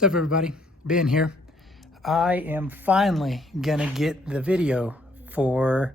What's up, everybody? Ben here. I am finally gonna get the video for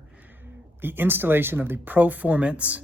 the installation of the Proformance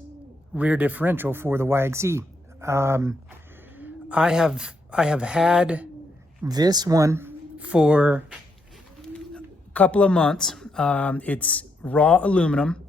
rear differential for the YXZ. I have had this one for a couple of months. It's raw aluminum,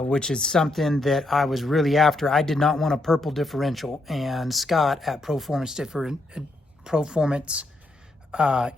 which is something that I was really after. I did not want a purple differential, and Scott at Proformance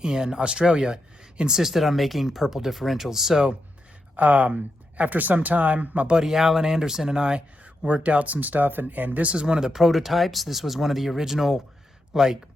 in Australia insisted on making purple differentials. So after some time, my buddy Alan Anderson and I worked out some stuff, and this is one of the prototypes. This was one of the original, like,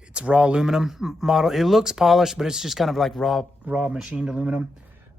it's raw aluminum model. It looks polished, but it's just kind of like raw machined aluminum.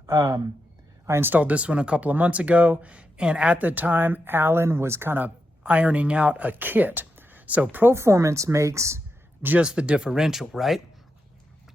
I installed this one a couple of months ago, and at the time, Alan was kind of ironing out a kit. So Proformance makes just the differential, right?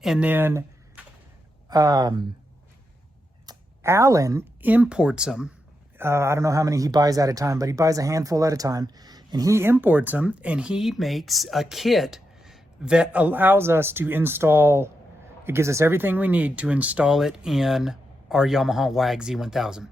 And then Alan imports them. I don't know how many he buys at a time, but he buys a handful at a time, and he imports them, and he makes a kit that allows us to install. It gives us everything we need to install it in our Yamaha YXZ 1000.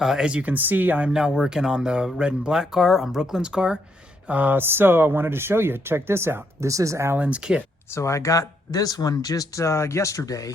As you can see, I'm now working on the red and black car, on Brooklyn's car. So I wanted to show you, check this out. This is Alan's kit. So I got this one just yesterday.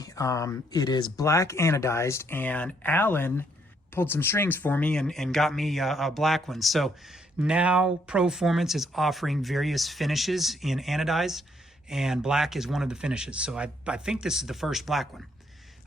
It is black anodized, and Alan pulled some strings for me and got me a black one. So now Proformance is offering various finishes in anodized, and black is one of the finishes. So I think this is the first black one.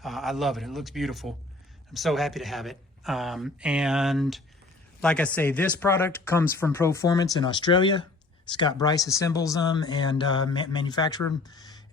I love it. It looks beautiful. I'm so happy to have it. And like I say, this product comes from Proformance in Australia. Scott Bryce assembles them and manufactures them.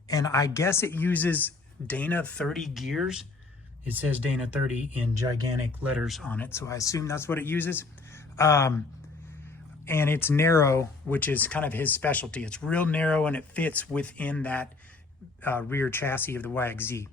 And I guess it uses Dana 30 gears. It says Dana 30 in gigantic letters on it, so I assume that's what it uses. And it's narrow, which is kind of his specialty. It's real narrow, and it fits within that rear chassis of the YXZ.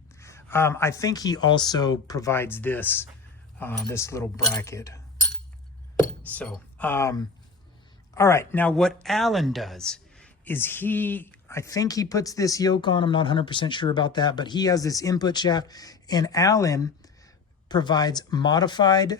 I think he also provides this little bracket. So, all right, now what Alan does is I think he puts this yoke on. I'm not 100% sure about that, but he has this input shaft, and Alan provides modified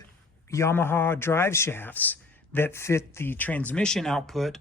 Yamaha drive shafts that fit the transmission output,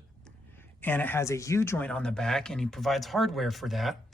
and it has a U-joint on the back, and he provides hardware for that.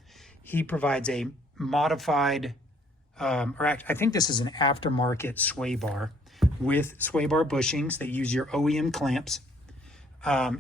He provides a modified, I think this is an aftermarket sway bar with sway bar bushings that use your OEM clamps.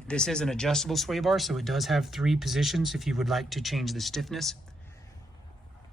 This is an adjustable sway bar, so it does have 3 positions if you would like to change the stiffness.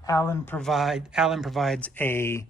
Alan provides a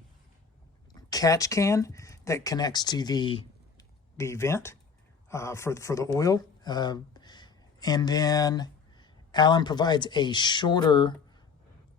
catch can that connects to the vent for the oil, and then Alan provides a shorter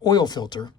oil filter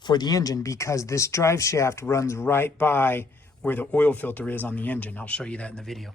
for the engine, because this drive shaft runs right by where the oil filter is on the engine. I'll show you that in the video.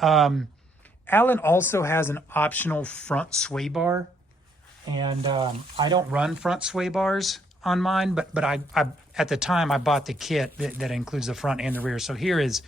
Alan also has an optional front sway bar, and I don't run front sway bars on mine, but I at the time I bought the kit that includes the front and the rear. So here is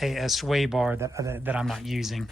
a sway bar that I'm not using.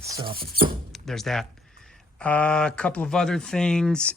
So there's that. A couple of other things.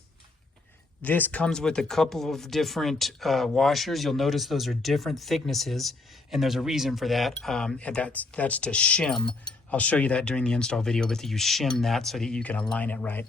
This comes with a couple of different washers. You'll notice those are different thicknesses, and there's a reason for that. And that's to shim. I'll show you that during the install video, but that you shim that so that you can align it right.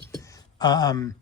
And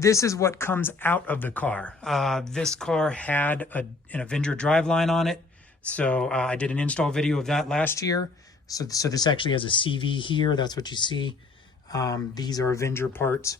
this is what comes out of the car. This car had an Avenger driveline on it, so I did an install video of that last year. So this actually has a CV here. That's what you see. These are Avenger parts.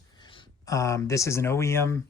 This is an OEM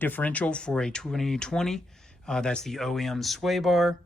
differential for a 2020. That's the OEM sway bar,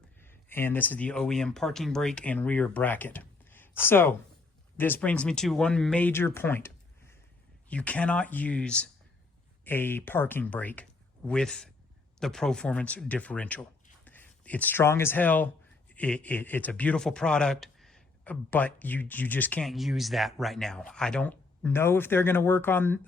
and this is the OEM parking brake and rear bracket. So this brings me to one major point. You cannot use a parking brake with the Proformance differential. It's strong as hell. It's a beautiful product, but you just can't use that right now. I don't know if they're going to work on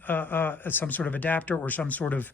some sort of adapter or some sort of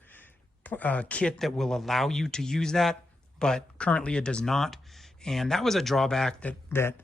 kit that will allow you to use that, but currently it does not. And that was a drawback that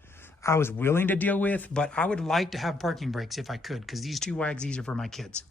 I was willing to deal with, but I would like to have parking brakes if I could, because these two YXZs are for my kids.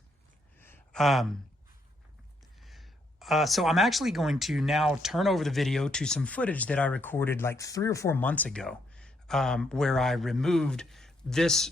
So I'm actually going to now turn over the video to some footage that I recorded like 3 or 4 months ago, where I removed these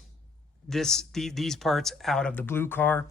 parts out of the blue car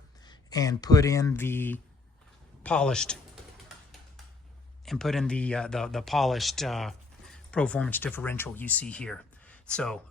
and put in the polished polished Proformance differential you see here. So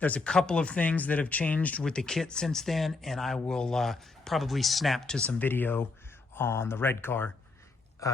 there's a couple of things that have changed with the kit since then, and I will probably snap to some video on the red car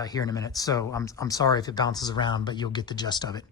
here in a minute. So I'm sorry if it bounces around, but you'll get the gist of it.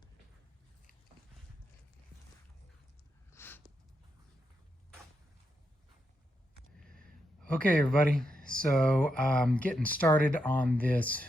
Okay, everybody. So I'm getting started on this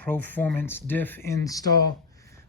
Proformance diff install.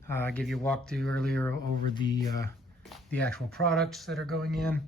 I gave you a walkthrough earlier over the actual products that are going in.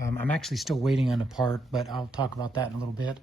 I'm actually still waiting on a part, but I'll talk about that in a little bit.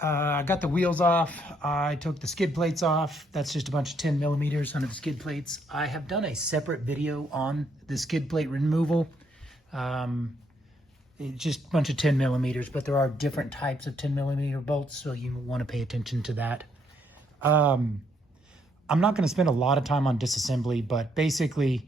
I got the wheels off. I took the skid plates off. That's just a bunch of 10 millimeters under the skid plates. I have done a separate video on the skid plate removal. It's just a bunch of 10 millimeters, but there are different types of 10 millimeter bolts, so you want to pay attention to that. I'm not going to spend a lot of time on disassembly, but basically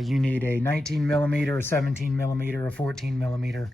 you need a 19 millimeter, a 17 millimeter, a 14 millimeter,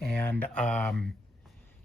and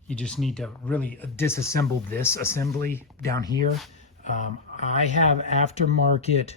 you just need to really disassemble this assembly down here. I have aftermarket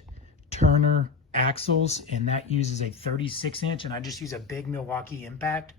Turner axles, and that uses a 36-inch, and I just use a big Milwaukee impact,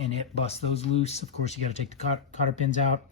and it busts those loose. Of course, you got to take the cotter pins out.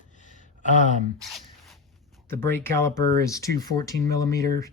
The brake caliper is two 14 millimeters,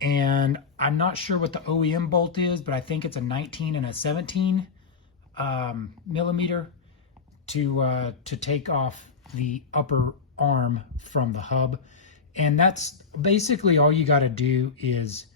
and I'm not sure what the OEM bolt is, but I think it's a 19 and a 17 millimeter to take off the upper arm from the hub. And that's basically all you got to do is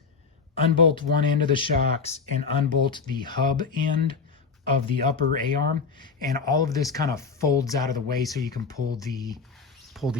unbolt one end of the shocks and unbolt the hub end of the upper A-arm, and all of this kind of folds out of the way so you can pull the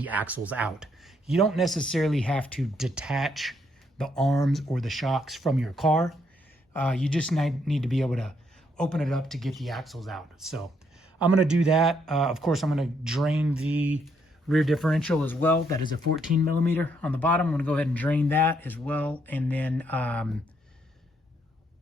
axles out. You don't necessarily have to detach the arms or the shocks from your car. You just need to be able to open it up to get the axles out. So I'm going to do that. Of course, I'm going to drain the rear differential as well. That is a 14 millimeter on the bottom. I'm going to go ahead and drain that as well. And then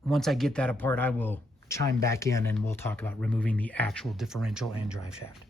once I get that apart, I will chime back in and we'll talk about removing the actual differential and drive shaft.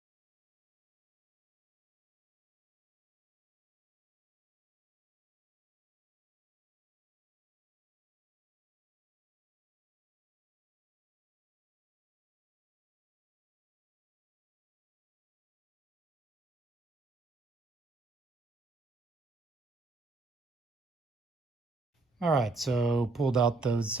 All right, so pulled out those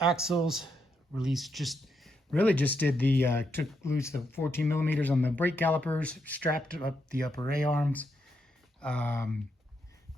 axles, really just did the, took loose the 14 millimeters on the brake calipers, strapped up the upper A-arms.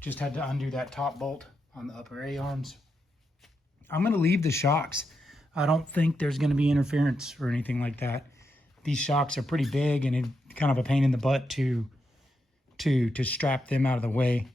Just had to undo that top bolt on the upper A-arms. I'm gonna leave the shocks. I don't think there's gonna be interference or anything like that. These shocks are pretty big and it's kind of a pain in the butt to strap them out of the way.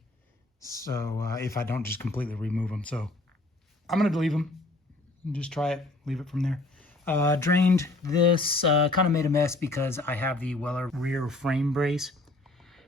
So if I don't just completely remove them. So I'm going to leave them and just try it, leave it from there. Drained this, kind of made a mess because I have the Weller rear frame brace.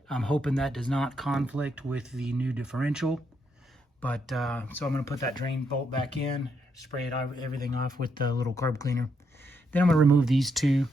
I'm hoping that does not conflict with the new differential. But so I'm going to put that drain bolt back in, spray it everything off with the little carb cleaner. Then I'm going to remove these two.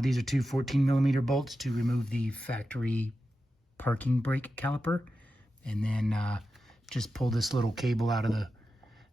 These are two 14 millimeter bolts to remove the factory parking brake caliper. And then just pull this little cable out of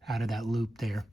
that loop there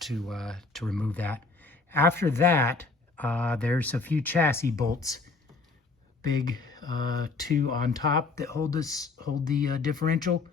to remove that. After that, there's a few chassis bolts, big two on top that hold the differential,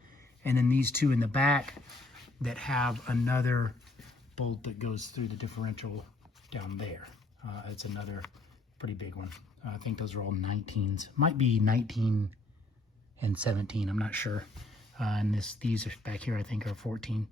and then these two in the back that have another bolt that goes through the differential down there. It's another pretty big one. I think those are all 19s. Might be 19 and 17, I'm not sure. And these are back here, I think, are 14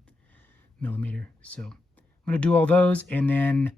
millimeter. So going to do all those, and then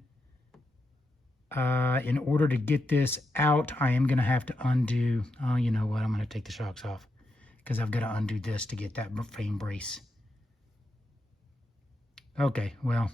in order to get this out, I am going to have to undo, oh, you know what, I'm going to take the shocks off because I've got to undo this to get that frame brace. Okay, well,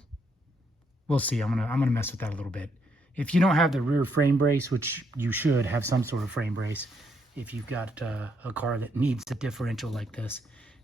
we'll see. I'm gonna mess with that a little bit. If you don't have the rear frame brace, which you should have some sort of frame brace, if you've got a car that needs a differential like this,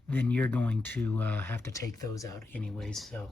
then you're going to have to take those out anyways. So,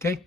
okay.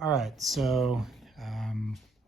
All right, so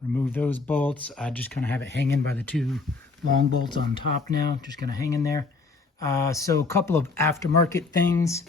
remove those bolts. I just kind of have it hanging by the two long bolts on top now, just kind of hanging there. So a couple of aftermarket things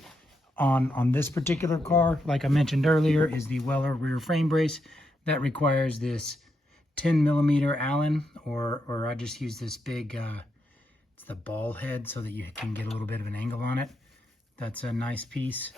on this particular car, like I mentioned earlier, is the Weller rear frame brace. That requires this 10 millimeter Allen, or I just use this big, it's the ball head so that you can get a little bit of an angle on it. That's a nice piece.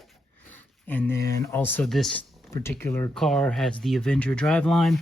And then also this particular car has the Avenger driveline,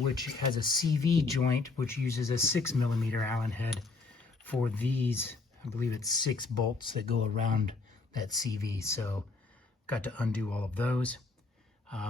which has a CV joint, which uses a 6 millimeter Allen head for these. I believe it's 6 bolts that go around that CV. So got to undo all of those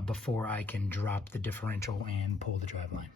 before I can drop the differential and pull the driveline.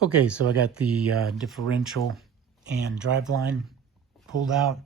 Okay, so I got the differential and driveline pulled out.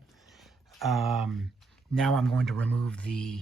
Now I'm going to remove the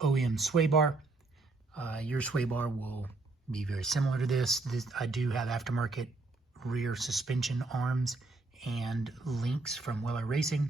OEM sway bar. Your sway bar will be very similar to this. I do have aftermarket rear suspension arms and links from Weller Racing.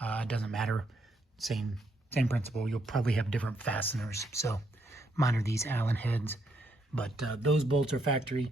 It doesn't matter, same principle. You'll probably have different fasteners. So mine are these Allen heads, but those bolts are factory.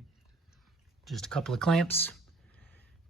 Just a couple of clamps,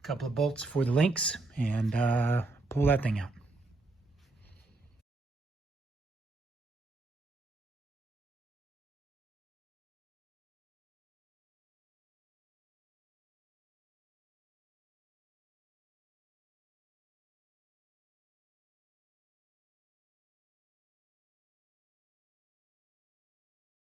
a couple of bolts for the links, and pull that thing out.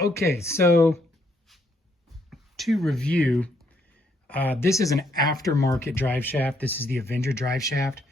Okay, so to review, this is an aftermarket drive shaft. This is the Avenger drive shaft,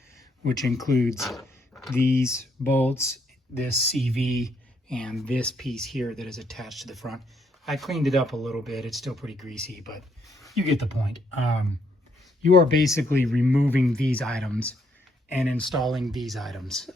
which includes these bolts, this CV, and this piece here that is attached to the front. I cleaned it up a little bit. It's still pretty greasy, but you get the point. You are basically removing these items and installing these items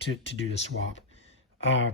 to do the swap.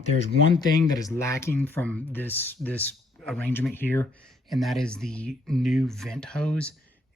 There's one thing that is lacking from this arrangement here, and that is the new vent hose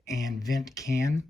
and vent can.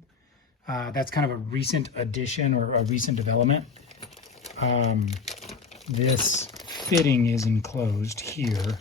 That's kind of a recent addition or a recent development. This fitting is enclosed here,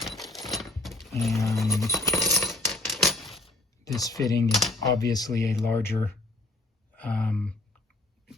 and this fitting is obviously a larger,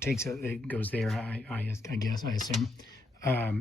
it goes there, I guess, I assume.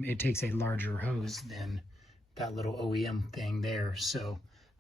It takes a larger hose than that little OEM thing there. So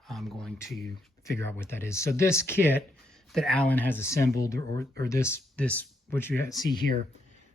I'm going to figure out what that is. So this kit that Alan has assembled, or this what you see here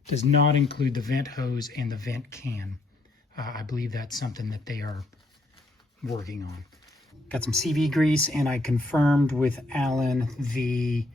does not include the vent hose and the vent can. I believe that's something that they are working on. Got some CV grease, and I confirmed with Alan the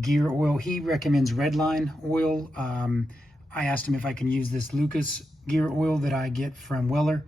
gear oil. He recommends Redline oil. I asked him if I can use this Lucas gear oil that I get from Weller,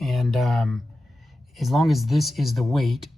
and as long as this is the weight,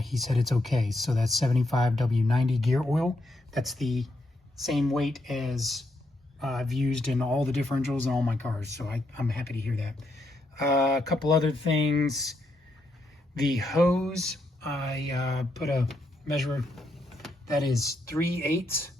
he said it's okay. So that's 75W90 gear oil. That's the same weight as I've used in all the differentials in all my cars, so I'm happy to hear that. A couple other things. The hose, I put a measure that is 3/8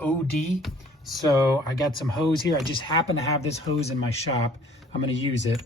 OD. So I got some hose here. I just happen to have this hose in my shop. I'm going to use it.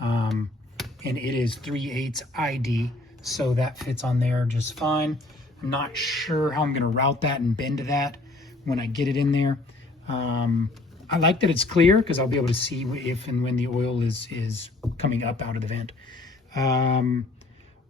And it is 3/8 ID. So that fits on there just fine. I'm not sure how I'm going to route that and bend to that when I get it in there. I like that it's clear because I'll be able to see if and when the oil is coming up out of the vent.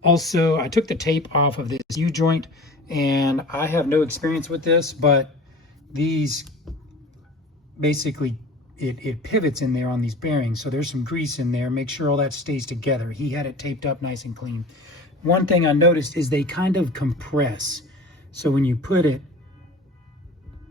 Also, I took the tape off of this U-joint, and I have no experience with this, but these basically, it pivots in there on these bearings, so there's some grease in there. Make sure all that stays together. He had it taped up nice and clean. One thing I noticed is they kind of compress, so when you put it,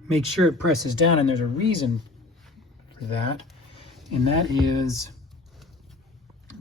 make sure it presses down, and there's a reason for that, and that is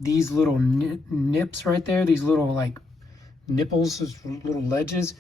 these little nips right there, these little like nipples, little ledges.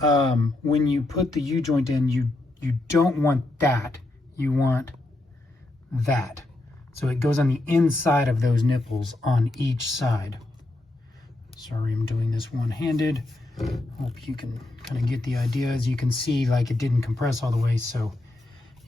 When you put the U-joint in, you don't want that. You want that. So it goes on the inside of those nipples on each side. Sorry, I'm doing this one-handed. Hope you can kind of get the idea. As you can see, like it didn't compress all the way, so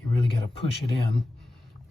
you really got to push it in.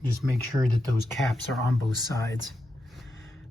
Just make sure that those caps are on both sides.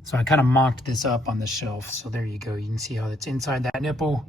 So I kind of mocked this up on the shelf. So there you go. You can see how it's inside that nipple,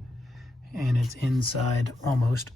and it's inside almost.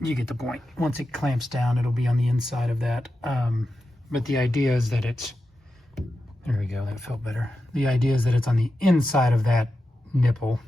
You get the point. Once it clamps down, it'll be on the inside of that. But the idea is that it's, there we go, that felt better. The idea is that it's on the inside of that nipple.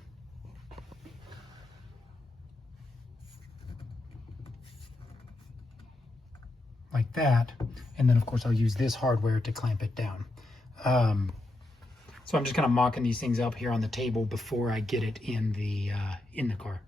Like that, and then of course I'll use this hardware to clamp it down. So I'm just kind of mocking these things up here on the table before I get it in the car.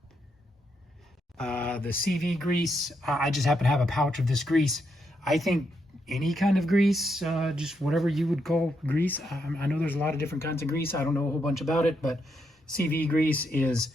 The CV grease, I just happen to have a pouch of this grease. I think any kind of grease, just whatever you would call grease. I know there's a lot of different kinds of grease. I don't know a whole bunch about it, but CV grease is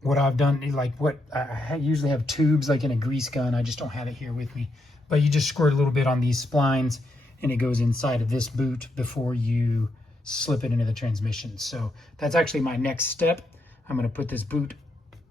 what I've done, like what I usually have tubes like in a grease gun. I just don't have it here with me. But you just squirt a little bit on these splines, and it goes inside of this boot before you slip it into the transmission. So that's actually my next step. I'm going to put this boot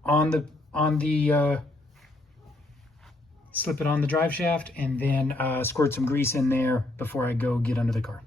on the slip it on the drive shaft, and then squirt some grease in there before I go get under the car.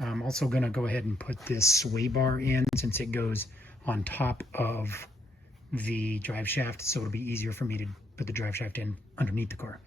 I'm also going to go ahead and put this sway bar in, since it goes on top of the drive shaft, so it'll be easier for me to put the drive shaft in underneath the car.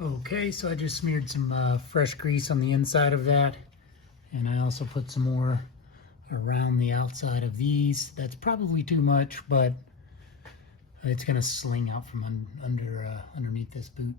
Okay, so I just smeared some fresh grease on the inside of that, and I also put some more around the outside of these. That's probably too much, but it's going to sling out from underneath this boot.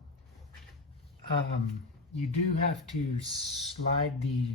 You do have to slide the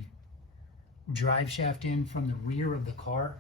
drive shaft in from the rear of the car.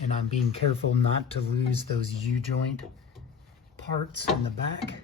And I'm being careful not to lose those U-joint parts in the back.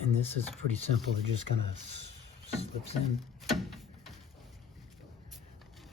And this is pretty simple. It just kind of slips in.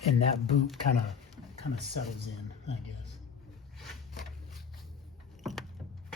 And that boot kind of settles in, I guess.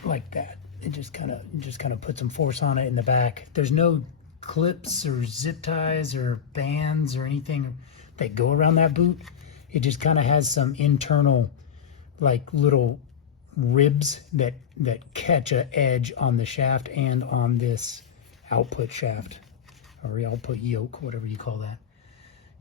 Like that. It just kind of puts some force on it in the back. There's no clips or zip ties or bands or anything that go around that boot. It just kind of has some internal, like, little ribs that catch an edge on the shaft and on this output shaft, or output yoke, whatever you call that.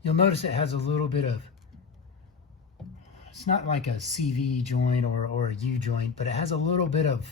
you'll notice it has a little bit of, it's not like a CV joint or a U joint, but it has a little bit of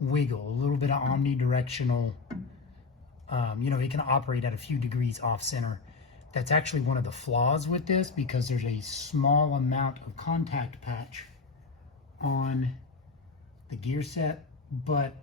wiggle, a little bit of omnidirectional. You know, it can operate at a few degrees off center. That's actually one of the flaws with this, because there's a small amount of contact patch on the gear set, but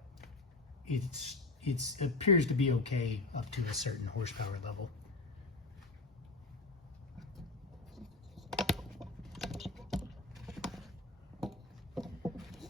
it appears to be okay up to a certain horsepower level.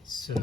So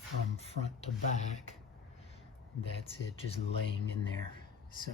from front to back, that's it, just laying in there. So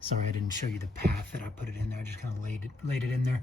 sorry I didn't show you the path that I put it in there. I just kind of laid it in there.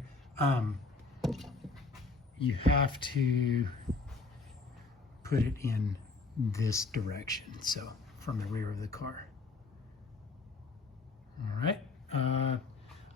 You have to put it in this direction, so from the rear of the car. All right, I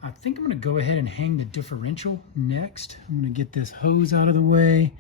think I'm going to go ahead and hang the differential next. I'm going to get this hose out of the way,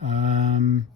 and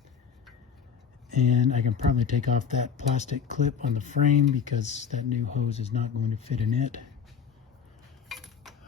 I can probably take off that plastic clip on the frame because that new hose is not going to fit in it.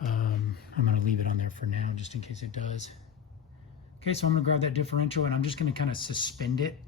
I'm going to leave it on there for now just in case it does. Okay, so I'm going to grab that differential and I'm just going to kind of suspend it,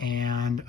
and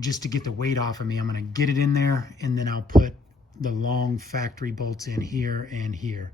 just to get the weight off of me, I'm going to get it in there, and then I'll put the long factory bolts in here and here.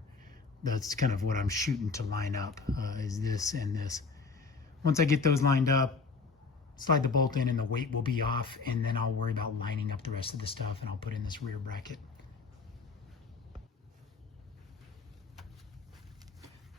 That's kind of what I'm shooting to line up, is this and this. Once I get those lined up, slide the bolt in and the weight will be off, and then I'll worry about lining up the rest of the stuff, and I'll put in this rear bracket.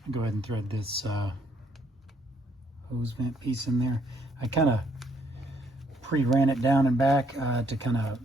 I'll go ahead and thread this hose vent piece in there. I kind of pre-ran it down and back to kind of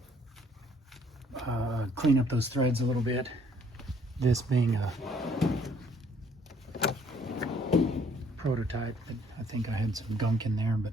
clean up those threads a little bit. This being a prototype, I think I had some gunk in there, but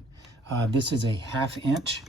this is a 1/2 inch.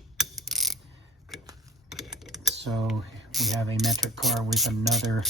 So we have a metric car with another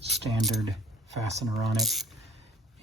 standard fastener on it.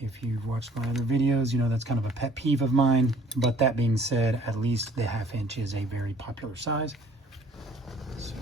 If you've watched my other videos, you know that's kind of a pet peeve of mine. But that being said, at least the 1/2 inch is a very popular size. So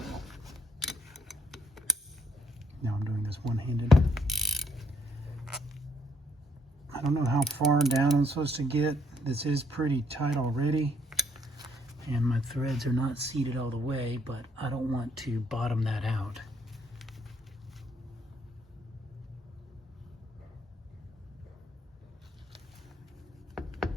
now I'm doing this one-handed. I don't know how far down I'm supposed to get. This is pretty tight already, and my threads are not seated all the way, but I don't want to bottom that out.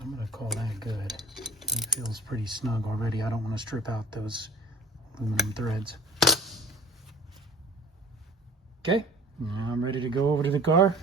I'm gonna call that good. It feels pretty snug already. I don't want to strip out those aluminum threads. Okay, now I'm ready to go over to the car.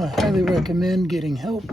I highly recommend getting help,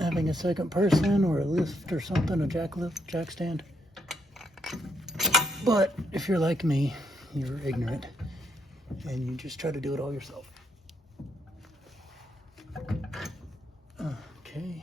having a second person or a lift or something, a jack stand. But if you're like me, you're ignorant and you just try to do it all yourself. Okay,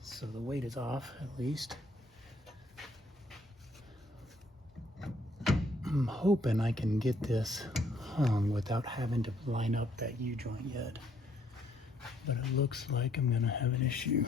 so the weight is off at least. I'm hoping I can get this hung without having to line up that U-joint yet. But it looks like I'm gonna have an issue.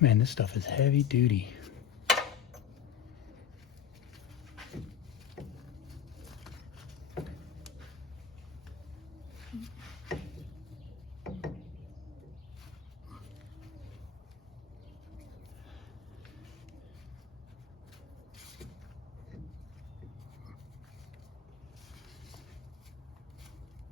Man, this stuff is heavy duty.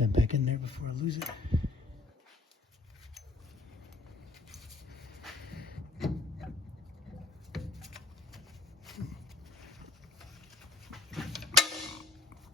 that back in there before I lose it.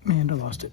And I lost it.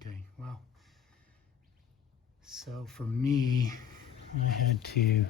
Okay, well, so for me, I had to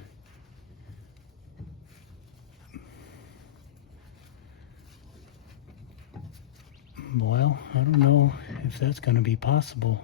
well, I don't know if that's going to be possible.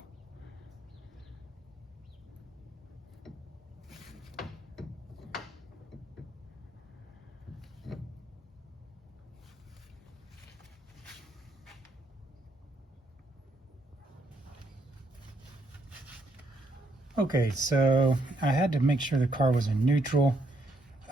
Okay, so I had to make sure the car was in neutral.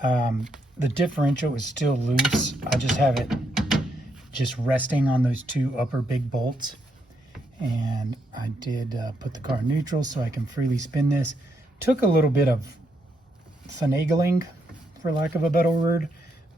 The differential is still loose. I just have it just resting on those two upper big bolts. And I did put the car in neutral so I can freely spin this. Took a little bit of finagling, for lack of a better word,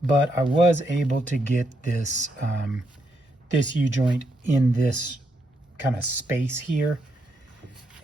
but I was able to get this this U-joint in this kind of space here.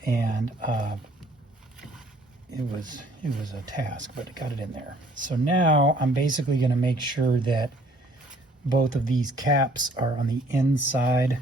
And it was a task, but I got it in there. So now I'm basically going to make sure that both of these caps are on the inside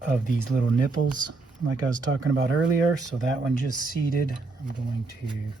of these little nipples like I was talking about earlier. So that one just seated. I'm going to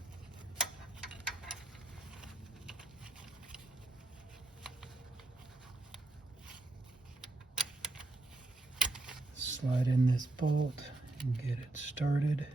slide in this bolt and get it started.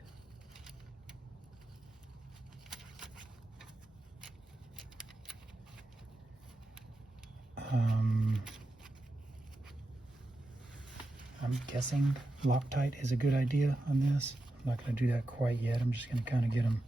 I'm guessing Loctite is a good idea on this. I'm not going to do that quite yet. I'm just going to kind of get them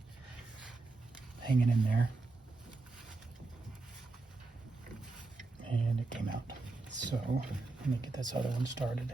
hanging in there. And it came out. So let me get this other one started.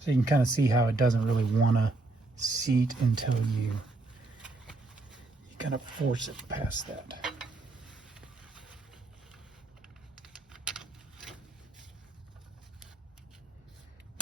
So you can kind of see how it doesn't really want to seat until you kind of force it past that.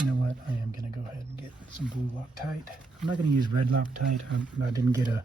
You know what? I am going to go ahead and get some blue Loctite. I'm not going to use red Loctite. I didn't get a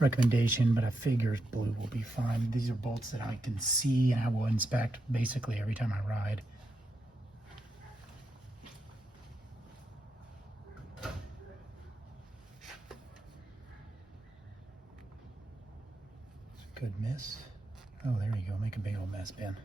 recommendation, but I figure blue will be fine. These are bolts that I can see and I will inspect basically every time I ride. Good miss. Oh, there you go. Make a big old mess, Ben.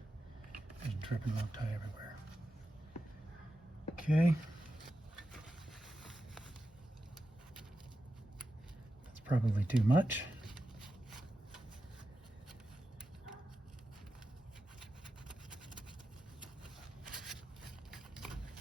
There's dripping Loctite everywhere. Okay. That's probably too much.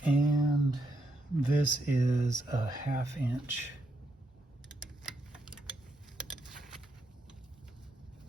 And this is a 1/2 inch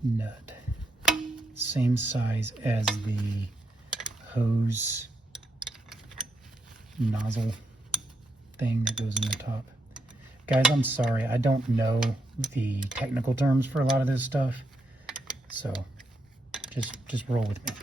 nut, same size as the hose nozzle thing that goes in the top. Guys, I'm sorry, I don't know the technical terms for a lot of this stuff, so just roll with me.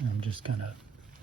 I'm just kind of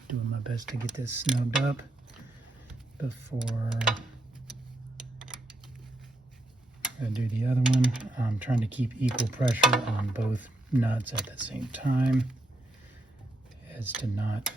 doing my best to get this snugged up before I do the other one. I'm trying to keep equal pressure on both nuts at the same time as to not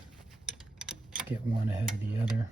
get one ahead of the other.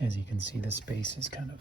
As you can see, the space is kind of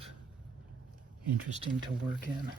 interesting to work in.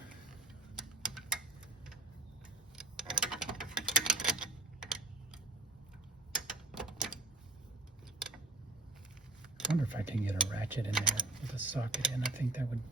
I wonder if I could get a ratchet in there with a socket in. I think that would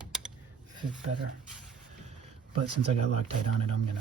fit better. But since I got Loctite on it, I'm gonna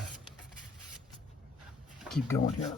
keep going here.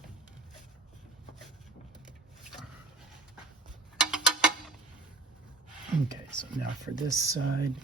Okay, so now for this side.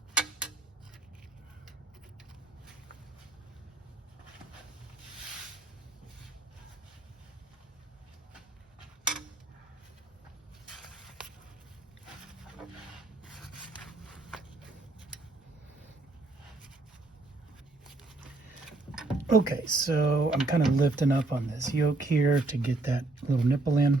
Okay, so I'm kind of lifting up on this yoke here to get that little nipple in.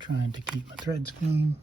Trying to keep my threads clean.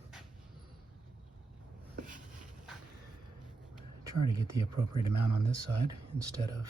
Try to get the appropriate amount on this side instead of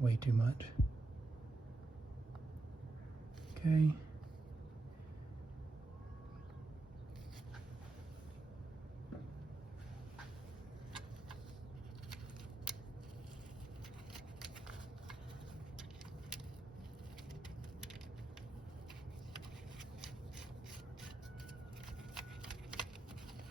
way too much. Okay.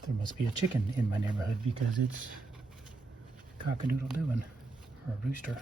There must be a chicken in my neighborhood because it's cock-a-doodle-doing, or a rooster.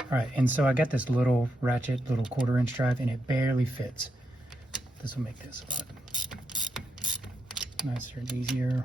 All right, and so I got this little ratchet, little 1/4-inch drive, and it barely fits. This will make this a lot nicer and easier.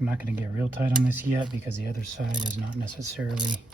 I'm not going to get real tight on this yet because the other side is not necessarily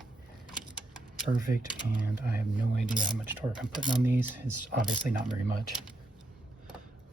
perfect, and I have no idea how much torque I'm putting on these. It's obviously not very much,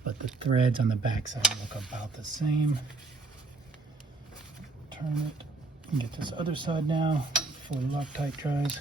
but the threads on the back side look about the same. Turn it and get this other side now, fully Loctite drives.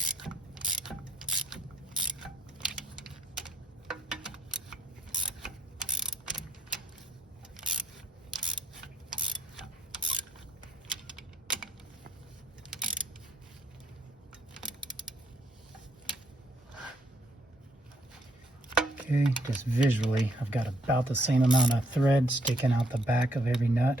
Okay, just visually, I've got about the same amount of thread sticking out the back of every nut.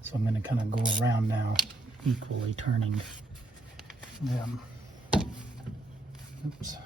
So I'm going to kind of go around now, equally turning them. Oops.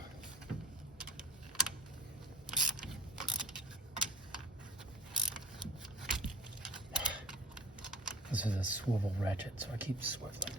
This is a swivel ratchet, so I keep swiveling.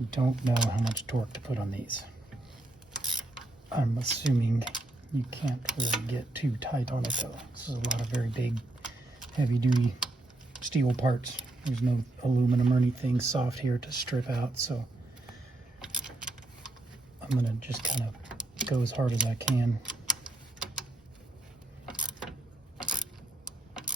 I don't know how much torque to put on these. I'm assuming you can't really get too tight on it though. This is a lot of very big, heavy duty steel parts. There's no aluminum or anything soft here to strip out, so I'm gonna just kind of go as hard as I can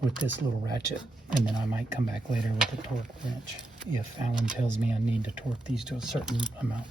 with this little ratchet, and then I might come back later with a torque wrench if Alan tells me I need to torque these to a certain amount.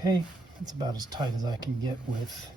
Okay, that's about as tight as I can get with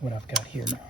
what I've got here now.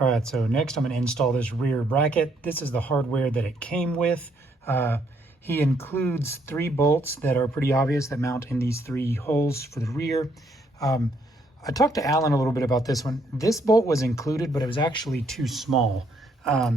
All right, so next I'm going to install this rear bracket. This is the hardware that it came with. He includes 3 bolts that are pretty obvious that mount in these 3 holes for the rear. I talked to Alan a little bit about this one. This bolt was included, but it was actually too small.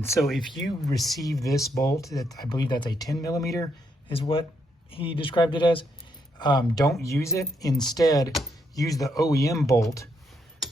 So if you receive this bolt, that I believe that's a 10 millimeter is what he described it as, don't use it. Instead, use the OEM bolt.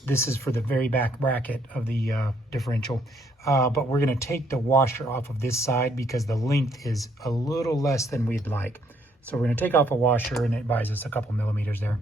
This is for the very back bracket of the differential. But we're going to take the washer off of this side because the length is a little less than we'd like. So we're going to take off a washer, and it buys us a couple millimeters there.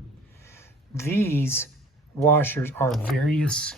These washers are various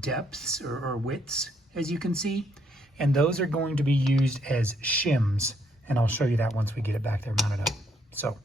depths or widths, as you can see, and those are going to be used as shims, and I'll show you that once we get it back there mounted up. So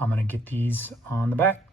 I'm going to get these on the back.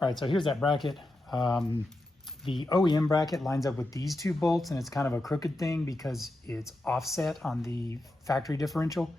All right, so here's that bracket. The OEM bracket lines up with these 2 bolts, and it's kind of a crooked thing because it's offset on the factory differential.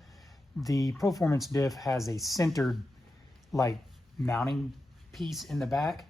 The Proformance diff has a centered like mounting piece in the back.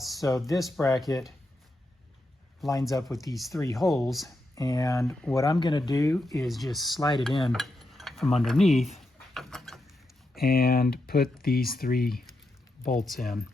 So this bracket lines up with these 3 holes, and what I'm going to do is just slide it in from underneath and put these 3 bolts in.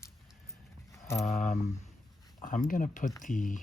I'm going to put the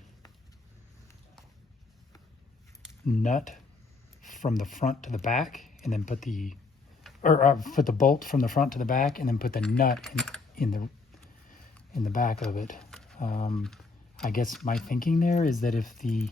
nut from the front to the back, and then put the put the bolt from the front to the back, and then put the nut in the back of it. I guess my thinking there is that if for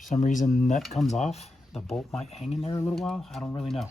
some reason nut comes off, the bolt might hang in there a little while. I don't really know.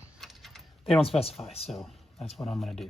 They don't specify, so that's what I'm going to do.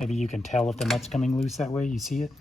Maybe you can tell if the nut's coming loose that way. You see it?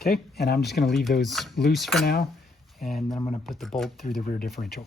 Okay, and I'm just going to leave those loose for now, and then I'm going to put the bolt through the rear differential.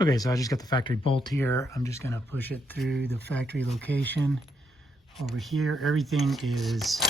Okay, so I just got the factory bolt here. I'm just going to push it through the factory location over here. Everything is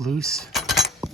loose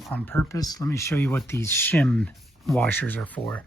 on purpose. Let me show you what these shim washers are for.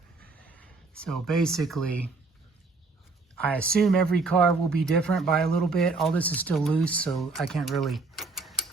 So basically, I assume every car will be different by a little bit. All this is still loose, so I can't really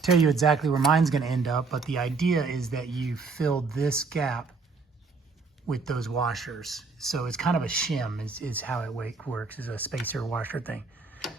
tell you exactly where mine's going to end up, but the idea is that you fill this gap with those washers. So it's kind of a shim is how it works, is a spacer washer thing.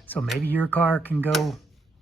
So maybe your car can go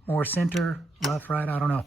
more center, left, right, I don't know.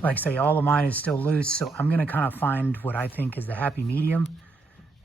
Like I say, all of mine is still loose, so I'm going to kind of find what I think is the happy medium,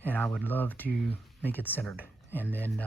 and I would love to make it centered, and then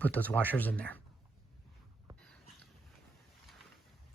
put those washers in there.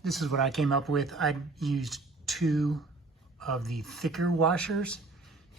This is what I came up with. I used 2 of the thicker washers,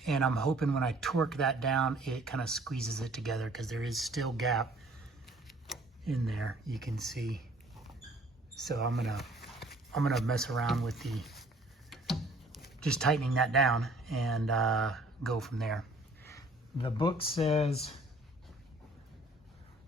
and I'm hoping when I torque that down, it kind of squeezes it together because there is still gap in there, you can see. So I'm gonna mess around with just tightening that down and go from there. The book says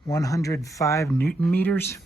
105 Newton meters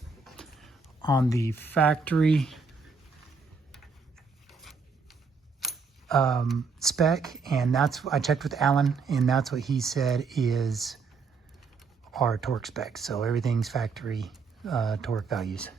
on the factory spec, and I checked with Alan, and that's what he said is our torque spec. So everything's factory torque values.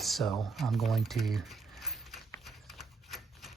So I'm going to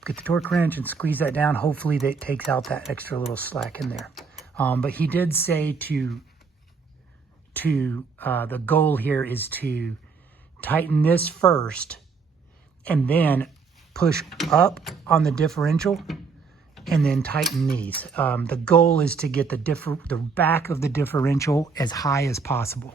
get the torque wrench and squeeze that down. Hopefully that takes out that extra little slack in there. But he did say the goal here is to tighten this first and then push up on the differential and then tighten these. The goal is to get the back of the differential as high as possible,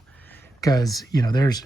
because there's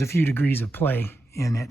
a few degrees of play in it.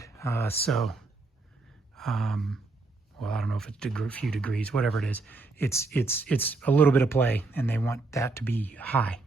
Well, I don't know if it's a few degrees, whatever it is. It's a little bit of play, and they want that to be high.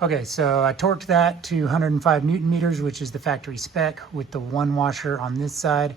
Okay, so I torqued that to 105 Newton meters, which is the factory spec, with the one washer on this side,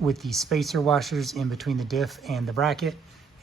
with the spacer washers in between the diff and the bracket,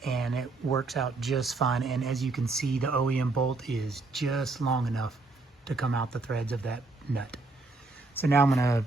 and it works out just fine. And as you can see, the OEM bolt is just long enough to come out the threads of that nut. So now I'm gonna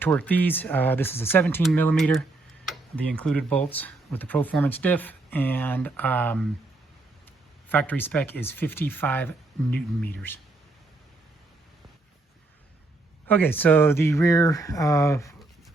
torque these. This is a 17 millimeter, the included bolts with the Proformance diff, and factory spec is 55 Newton meters. Okay, so the rear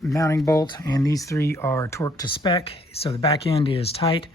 mounting bolt and these three are torqued to spec. So the back end is tight.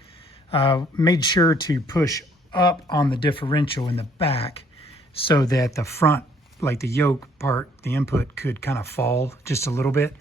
Made sure to push up on the differential in the back so that the front, like the yoke part, the input could kind of fall just a little bit.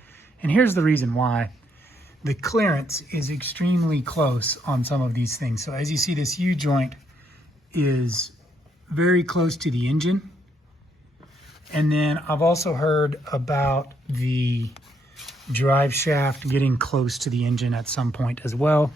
And here's the reason why. The clearance is extremely close on some of these things. So as you see, this U-joint is very close to the engine. And then I've also heard about the drive shaft getting close to the engine at some point as well.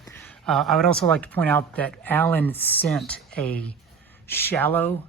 I would also like to point out that Alan sent a shallow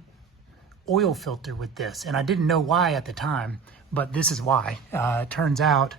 oil filter with this, and I didn't know why at the time, but this is why. It turns out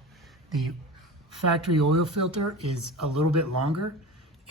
the factory oil filter is a little bit longer,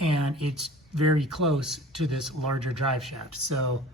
and it's very close to this larger drive shaft. So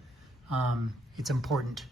it's important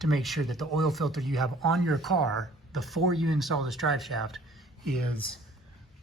to make sure that the oil filter you have on your car before you install this drive shaft is,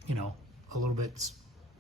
you know, a little bit,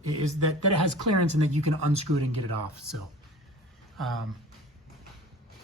is that it has clearance and that you can unscrew it and get it off. So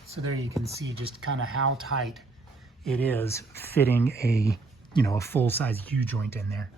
so there you can see just kind of how tight it is fitting a, you know, a full-size U-joint in there.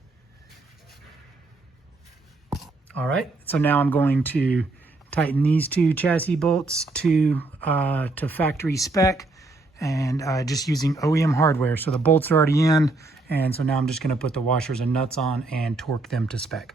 All right, so now I'm going to tighten these two chassis bolts to factory spec, and just using OEM hardware. So the bolts are already in, and so now I'm just gonna put the washers and nuts on and torque them to spec.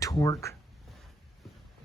Torque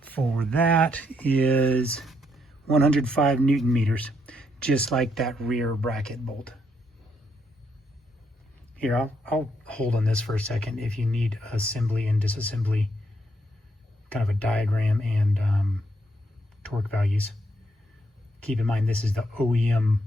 for that is 105 Newton meters, just like that rear bracket bolt. Here, I'll hold on this for a second if you need assembly and disassembly, kind of a diagram and torque values. Keep in mind, this is the OEM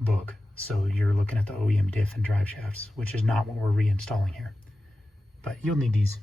book, so you're looking at the OEM diff and drive shafts, which is not what we're reinstalling here. But you'll need these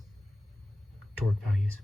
torque values.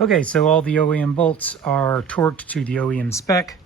Okay, so all the OEM bolts are torqued to the OEM spec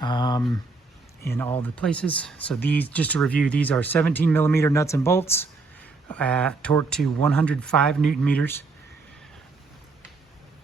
in all the places. So these, just to review, these are 17 millimeter nuts and bolts, torqued to 105 Newton meters.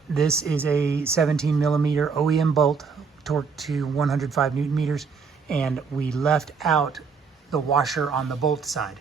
This is a 17 millimeter OEM bolt torqued to 105 Newton meters, and we left out the washer on the bolt side.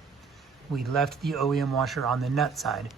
We left the OEM washer on the nut side,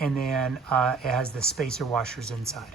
and then it has the spacer washers inside.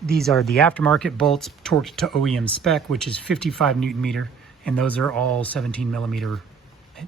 These are the aftermarket bolts torqued to OEM spec, which is 55 Newton meter, and those are all 17 millimeter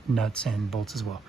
nuts and bolts as well.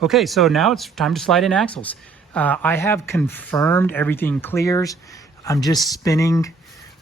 Okay, so now it's time to slide in axles. I have confirmed everything clears. I'm just spinning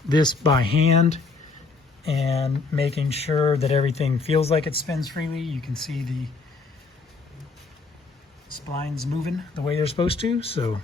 this by hand and making sure that everything feels like it spins freely. You can see the splines moving the way they're supposed to. So,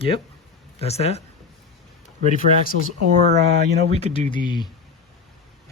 yep, that's that. Ready for axles, or, you know, we could do the,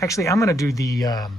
actually, I'm gonna do the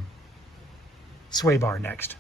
sway bar next.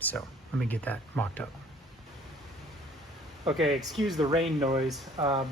So let me get that mocked up. Okay, excuse the rain noise.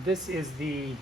This is the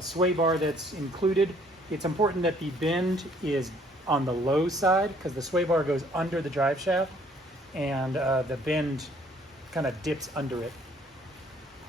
sway bar that's included. It's important that the bend is on the low side because the sway bar goes under the drive shaft, and the bend kind of dips under it.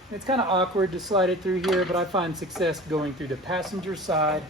It's kind of awkward to slide it through here, but I find success going through the passenger side.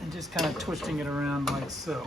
And just kind of twisting it around like so.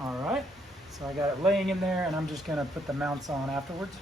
All right, so I got it laying in there, and I'm just gonna put the mounts on afterwards.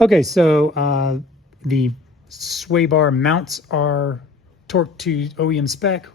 Okay, so the sway bar mounts are torqued to OEM spec,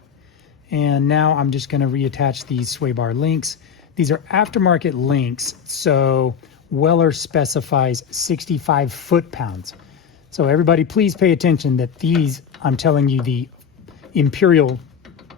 and now I'm just gonna reattach these sway bar links. These are aftermarket links, so Weller specifies 65 foot-pounds. So everybody please pay attention that these, I'm telling you the imperial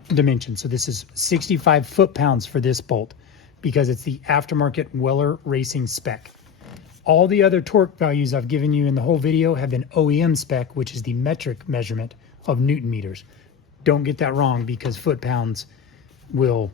dimension. So this is 65 foot-pounds for this bolt because it's the aftermarket Weller racing spec. All the other torque values I've given you in the whole video have been OEM spec, which is the metric measurement of Newton meters. Don't get that wrong, because foot-pounds will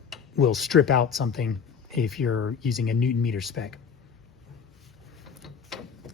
strip out something if you're using a Newton meter spec.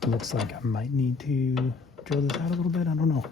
Looks like I might need to drill this out a little bit. I don't know.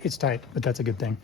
It's tight, but that's a good thing.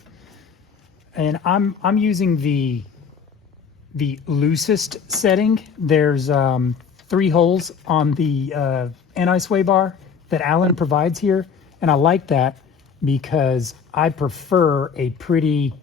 And I'm using the loosest setting. There's 3 holes on the anti-sway bar that Alan provides here, and I like that because I prefer a pretty.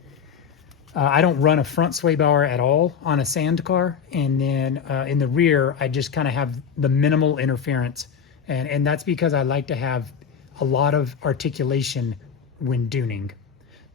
I don't run a front sway bar at all on a sand car, and then in the rear I just kind of have the minimal interference, and that's because I like to have a lot of articulation when duning.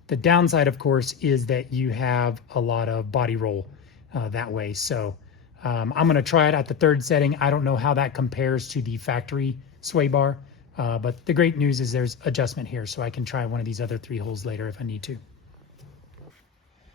The downside, of course, is that you have a lot of body roll that way. So I'm going to try it at the 3rd setting. I don't know how that compares to the factory sway bar, but the great news is there's adjustment here, so I can try one of these other 3 holes later if I need to.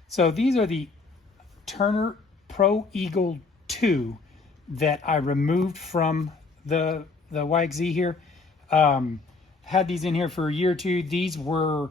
So these are the Turner Pro Eagle 2 that I removed from the YXZ here. Had these in here for a year or 2. These were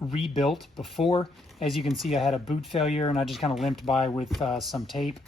rebuilt before. As you can see, I had a boot failure and I just kind of limped by with some tape.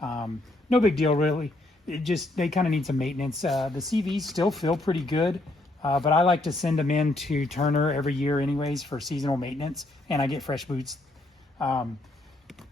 No big deal, really. They kind of need some maintenance. The CVs still feel pretty good, but I like to send them in to Turner every year anyways for seasonal maintenance, and I get fresh boots.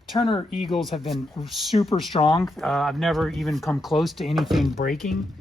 Turner Eagles have been super strong. I've never even come close to anything breaking,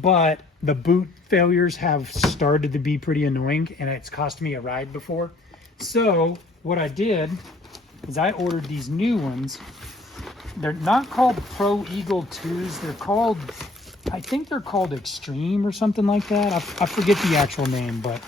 but the boot failures have started to be pretty annoying, and it's cost me a ride before. So what I did is I ordered these new ones. They're not called Pro Eagle 2s. They're called, I think they're called Extreme or something like that. I forget the actual name, but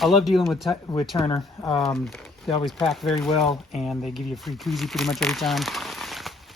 I love dealing with Turner. They always pack very well, and they give you a free koozie pretty much every time.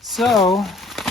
So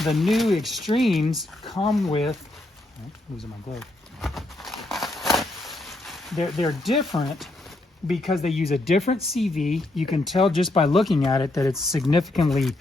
the new Extremes come with, losing my glove. They're different because they use a different CV. You can tell just by looking at it that it's significantly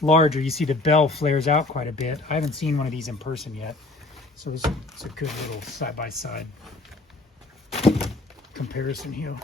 larger. You see the bell flares out quite a bit. I haven't seen one of these in person yet, so it's a good little side-by-side comparison here.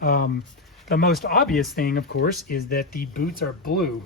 The most obvious thing, of course, is that the boots are blue.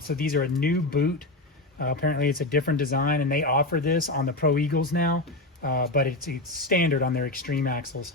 So these are a new boot. Apparently it's a different design, and they offer this on the Pro Eagles now, but it's standard on their Extreme axles.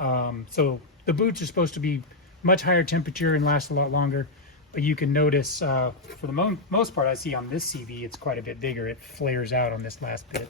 So the boots are supposed to be much higher temperature and last a lot longer, but you can notice for the most part I see on this CV it's quite a bit bigger. It flares out on this last bit.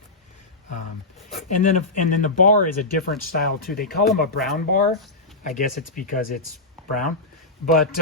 And then the bar is a different style too. They call them a brown bar. I guess it's because it's brown, but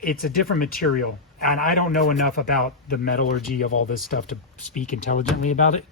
it's a different material. And I don't know enough about the metallurgy of all this stuff to speak intelligently about it,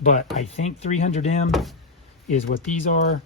but I think 300M is what these are.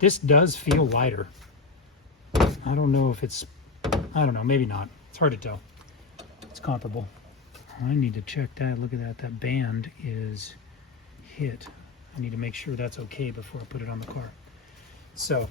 This does feel lighter. I don't know if it's, I don't know, maybe not. It's hard to tell. It's comparable. I need to check that. Look at that. That band is hit. I need to make sure that's okay before I put it on the car. So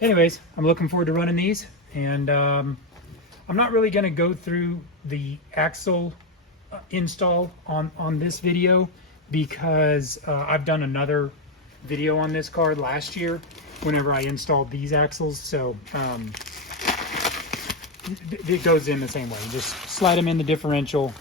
anyways, I'm looking forward to running these, and I'm not really going to go through the axle install on this video because I've done another video on this car last year whenever I installed these axles. So it goes in the same way. You just slide them in the differential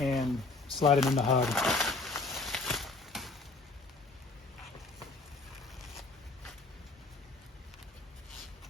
and slide them in the hub.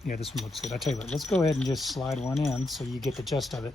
Yeah, this one looks good. I tell you what, let's go ahead and just slide one in so you get the gist of it.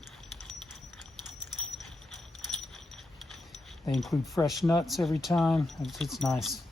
They include fresh nuts every time. It's nice.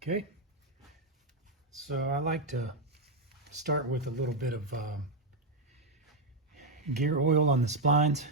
Okay, So I like to start with a little bit of gear oil on the splines.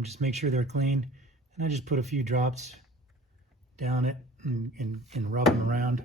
Just make sure they're clean. And I just put a few drops down it and rub them around.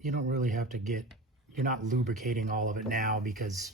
You don't really have to you're not lubricating all of it now, because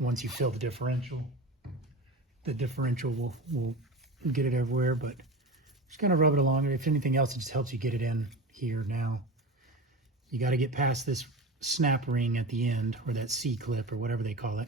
once you fill the differential will get it everywhere, but just kind of rub it along. If anything else, it just helps you get it in here now. You got to get past this snap ring at the end, or that C-clip, or whatever they call it.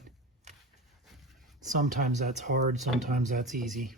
Sometimes that's hard, sometimes that's easy.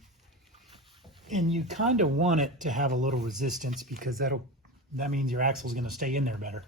And you kind of want it to have a little resistance, because that means your axle is going to stay in there better.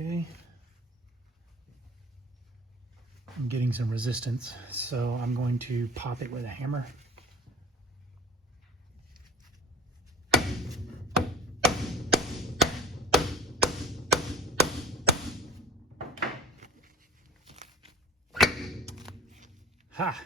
Okay. I'm getting some resistance, so I'm going to pop it with a hammer. Ha!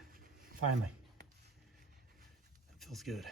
Finally. That feels good.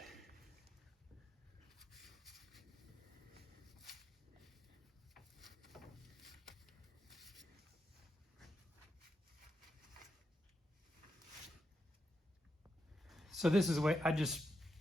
So this is the way I just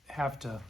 have to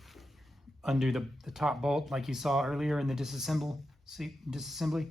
undo the top bolt like you saw earlier in the disassembly.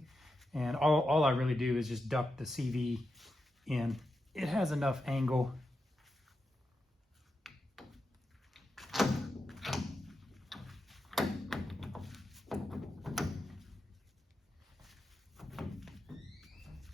And all I really do is just duct the CV in. It has enough angle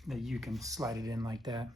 that you can slide it in like that.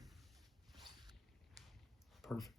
Perfect.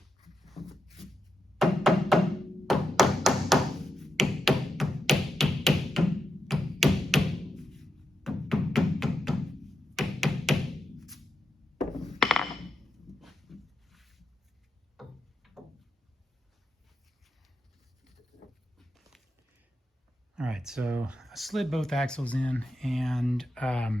All right, so I slid both axles in, and I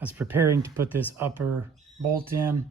was preparing to put this upper bolt in.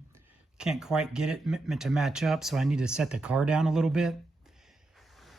Can't quite get it to match up, so I need to set the car down a little bit.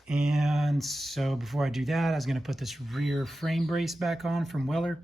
And so before I do that, I was going to put this rear frame brace back on from Weller.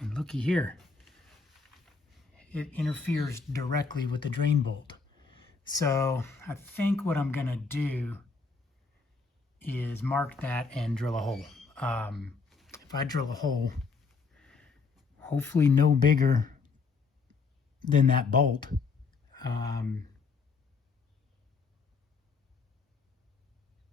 And looky here, it interferes directly with the drain bolt. So I think what I'm going to do is mark that and drill a hole. If I drill a hole, hopefully no bigger than that bolt, I'm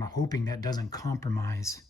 hoping that doesn't compromise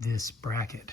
this bracket.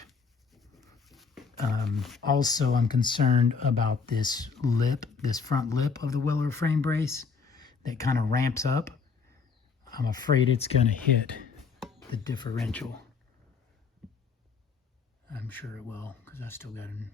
Also, I'm concerned about this lip, this front lip of the Weller frame brace that kind of ramps up. I'm afraid it's going to hit the differential. I'm sure it will, because I still got an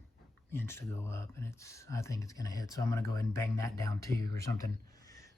inch to go up, and I think it's going to hit. So I'm going to go ahead and bang that down too, or something.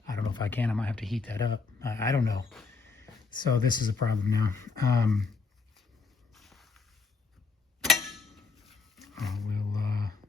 I don't know if I can. I might have to heat that up. I don't know. So this is a problem now.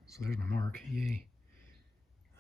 So there's my mark. Yay.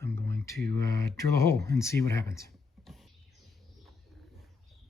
I'm going to drill a hole and see what happens.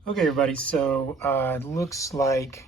Okay, everybody, so it looks like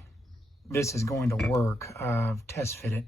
this is going to work. Test fit it.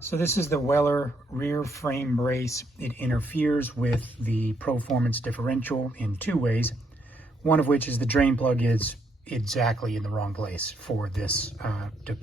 So this is the Weller rear frame brace. It interferes with the Proformance differential in two ways, one of which is the drain plug is exactly in the wrong place for this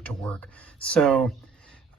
to work. So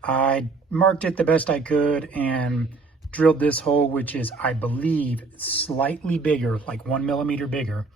I marked it the best I could and drilled this hole, which is, I believe, slightly bigger, like 1 millimeter bigger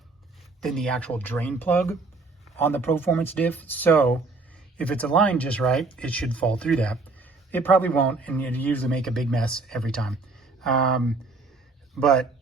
than the actual drain plug on the Proformance diff. So if it's aligned just right, it should fall through that. It probably won't, and it usually make a big mess every time. But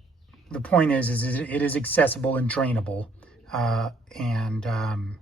the point is it is accessible and trainable, and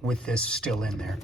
with this still in there.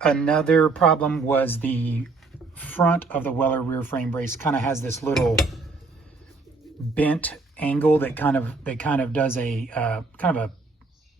Another problem was the front of the Weller rear frame brace kind of has this little bent angle that kind of does a kind of a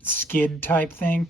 skid type thing.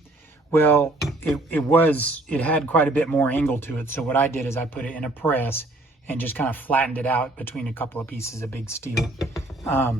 Well, it had quite a bit more angle to it. So what I did is I put it in a press and just kind of flattened it out between a couple of pieces of big steel. I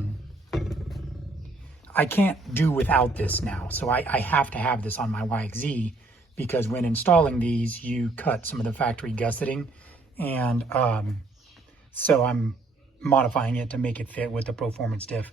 can't do without this now. So I have to have this on my YXZ, because when installing these, you cut some of the factory gusseting. And so I'm modifying it to make it fit with the Proformance diff.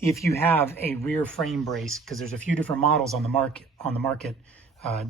If you have a rear frame brace, because there's a few different models on the market,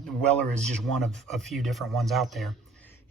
Weller is just one of a few different ones out there.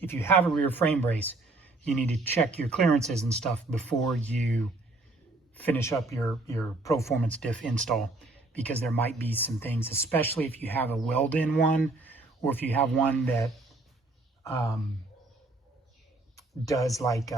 If you have a rear frame brace, you need to check your clearances and stuff before you finish up your Proformance diff install, because there might be some things, especially if you have a weld-in one, or if you have one that does like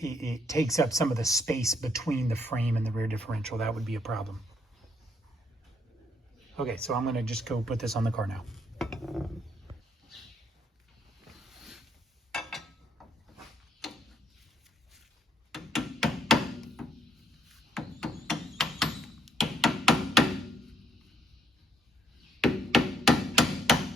it takes up some of the space between the frame and the rear differential. That would be a problem. Okay, so I'm gonna just go put this on the car now.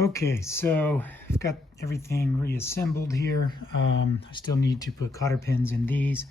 Okay, so I've got everything reassembled here. I still need to put cotter pins in these.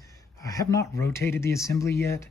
I have not rotated the assembly yet.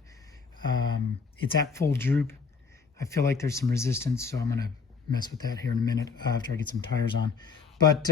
It's at full droop. I feel like there's some resistance, so I'm gonna mess with that here in a minute after I get some tires on. But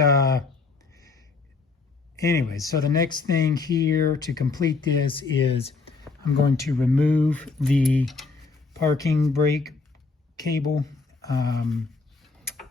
anyway, so the next thing here to complete this is I'm going to remove the parking brake cable.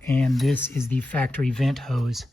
And this is the factory vent hose,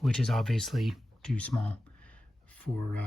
which is obviously too small for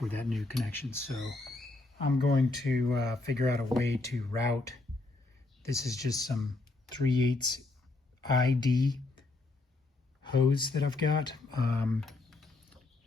that new connection. So I'm going to figure out a way to route. This is just some 3/8 ID hose that I've got.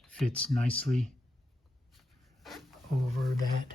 Fits nicely over that.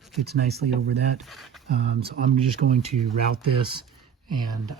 Fits nicely over that. So I'm just going to route this and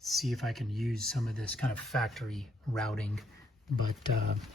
see if I can use some of this kind of factory routing, but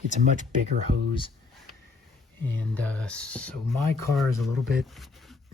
it's a much bigger hose. And so my car is a little bit,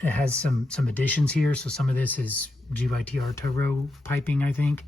it has some additions here. So some of this is GYTR Toro piping, I think.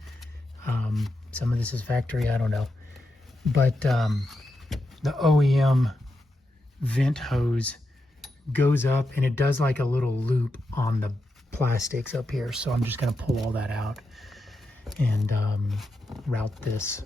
Some of this is factory, I don't know. But the OEM vent hose goes up and it does like a little loop on the plastics up here. So I'm just going to pull all that out and route this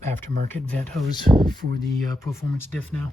aftermarket vent hose for the Proformance diff now.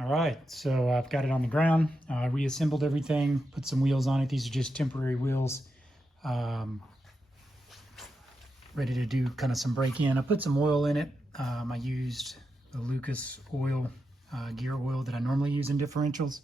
All right, so I've got it on the ground, reassembled everything, put some wheels on it. These are just temporary wheels. Ready to do kind of some break-in. I put some oil in it. I used the Lucas oil, gear oil that I normally use in differentials.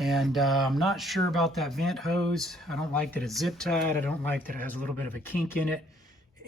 And I'm not sure about that vent hose. I don't like that it's zip tied. I don't like that it has a little bit of a kink in it.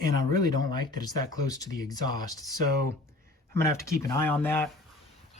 And I really don't like that it's that close to the exhaust. So I'm gonna have to keep an eye on that.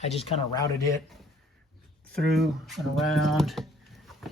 I just kind of routed it through and around.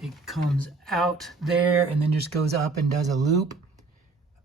It comes out there and then just goes up and does a loop.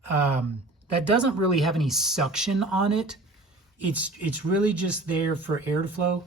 That doesn't really have any suction on it. It's really just there for airflow.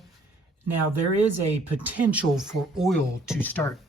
Now there is a potential for oil to start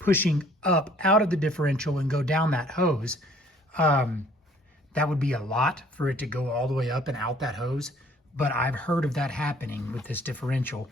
pushing up out of the differential and go down that hose. That would be a lot for it to go all the way up and out that hose. But I've heard of that happening with this differential.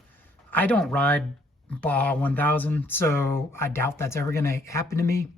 I don't ride Baja 1000, so I doubt that's ever gonna happen to me.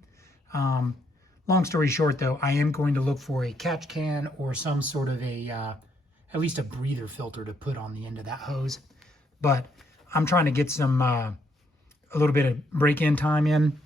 Long story short though, I am going to look for a catch can or some sort of a, at least a breather filter to put on the end of that hose. But I'm trying to get some, a little bit of break-in time in.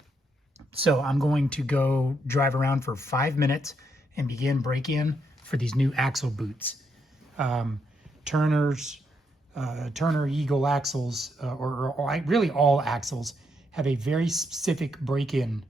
So I'm going to go drive around for 5 minutes and begin break-in for these new axle boots. Turner Eagle axles, or really all axles, have a very specific break-in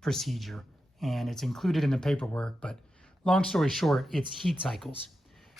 procedure, and it's included in the paperwork. But long story short, it's heat cycles.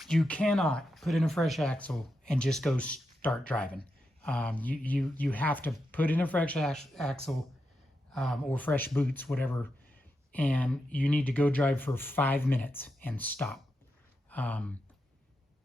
You cannot put in a fresh axle and just go start driving. You have to put in a fresh axle or fresh boots, whatever, and you need to go drive for 5 minutes and stop.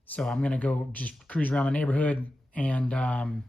So I'm gonna go just cruise around my neighborhood and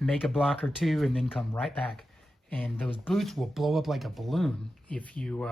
make a block or two and then come right back. And those boots will blow up like a balloon if you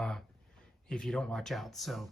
don't watch out. So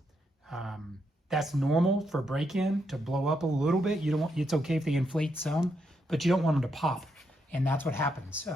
that's normal for break-in to blow up a little bit. You don't want, it's okay if they inflate some, but you don't want them to pop. And that's what happens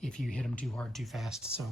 if you hit them too hard, too fast. So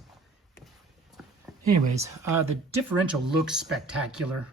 anyways, the differential looks spectacular.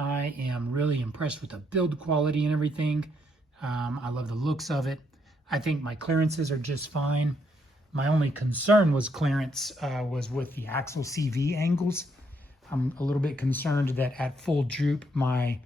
I am really impressed with the build quality and everything. I love the looks of it. I think my clearances are just fine. My only concern was clearance was with the axle CV angles. I'm a little bit concerned that at full droop, my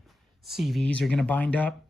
CVs are gonna bind up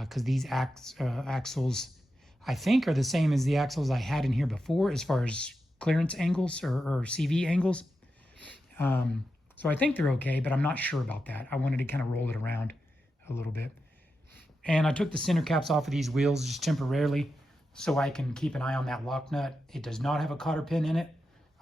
because these axles, I think are the same as the axles I had in here before as far as clearance angles or CV angles. So I think they're okay, but I'm not sure about that. I wanted to kind of roll it around a little bit. And I took the center caps off of these wheels just temporarily so I can keep an eye on that lock nut. It does not have a cotter pin in it.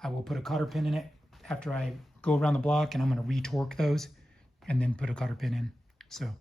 I will put a cotter pin in it after I go around the block, and I'm going to retorque those and then put a cotter pin in. So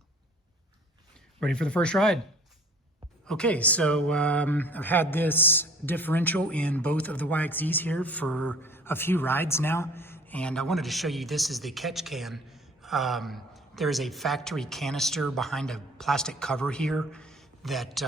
ready for the first ride. Okay, so I've had this differential in both of the YXZs here for a few rides now, and I wanted to show you this is the catch can. There's a factory canister behind a plastic cover here that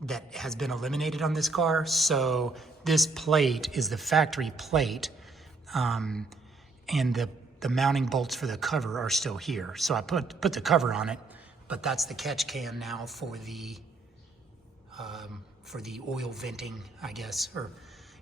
that has been eliminated on this car. So this plate is the factory plate, and the mounting bolts for the cover are still here. So I put the cover on it, but that's the catch can now for the oil venting, I guess, or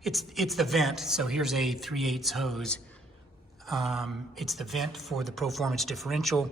it's the vent. So here's a 3/8 hose. It's the vent for the Proformance differential.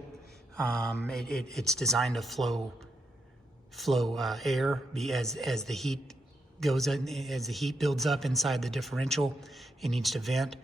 It's designed to flow air as the heat goes in, as the heat builds up inside the differential. It needs to vent,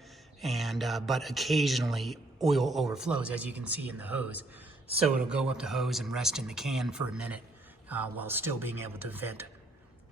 and but occasionally oil overflows, as you can see in the hose. So it'll go up the hose and rest in the can for a minute while still being able to vent.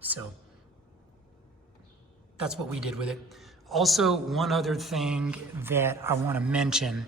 So that's what we did with it. Also, one other thing that I want to mention,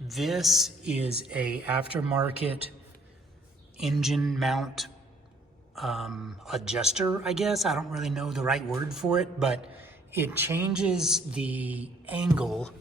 this is a aftermarket engine mount adjuster, I guess. I don't really know the right word for it, but it changes the angle.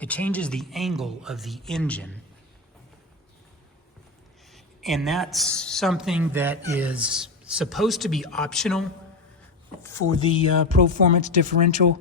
It changes the angle of the engine. And that's something that is supposed to be optional for the Proformance differential,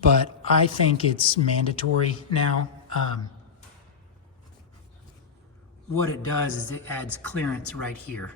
but I think it's mandatory now. What it does is it adds clearance right here.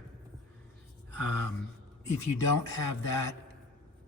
If you don't have that,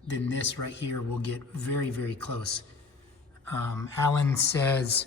then this right here will get very, very close. Alan says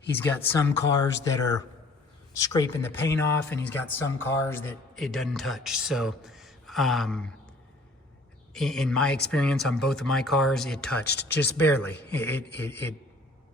he's got some cars that are scraping the paint off, and he's got some cars that it doesn't touch. So in my experience on both of my cars, it touched just barely.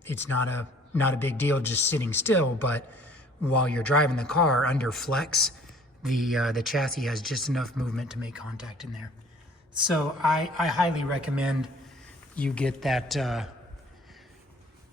It's not a big deal just sitting still, but while you're driving the car under flex, the chassis has just enough movement to make contact in there. So I highly recommend you get that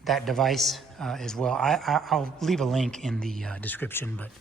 that device as well. I'll leave a link in the description, but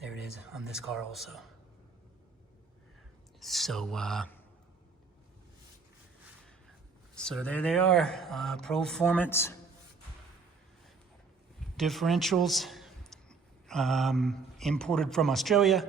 there it is on this car also. So there they are, Proformance differentials, imported from Australia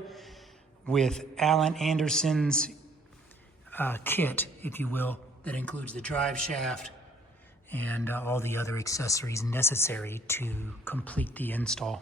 with Alan Anderson's kit, if you will, that includes the drive shaft and all the other accessories necessary to complete the install.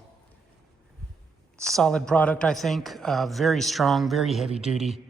Solid product, I think, very strong, very heavy duty,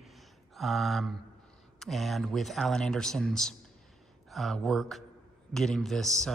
and with Alan Anderson's work getting this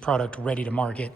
product ready to market,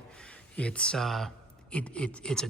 it's a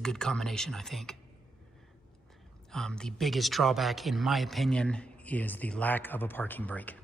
good combination, I think. The biggest drawback, in my opinion, is the lack of a parking brake.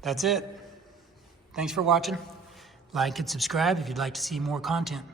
That's it. Thanks for watching. Like and subscribe if you'd like to see more content.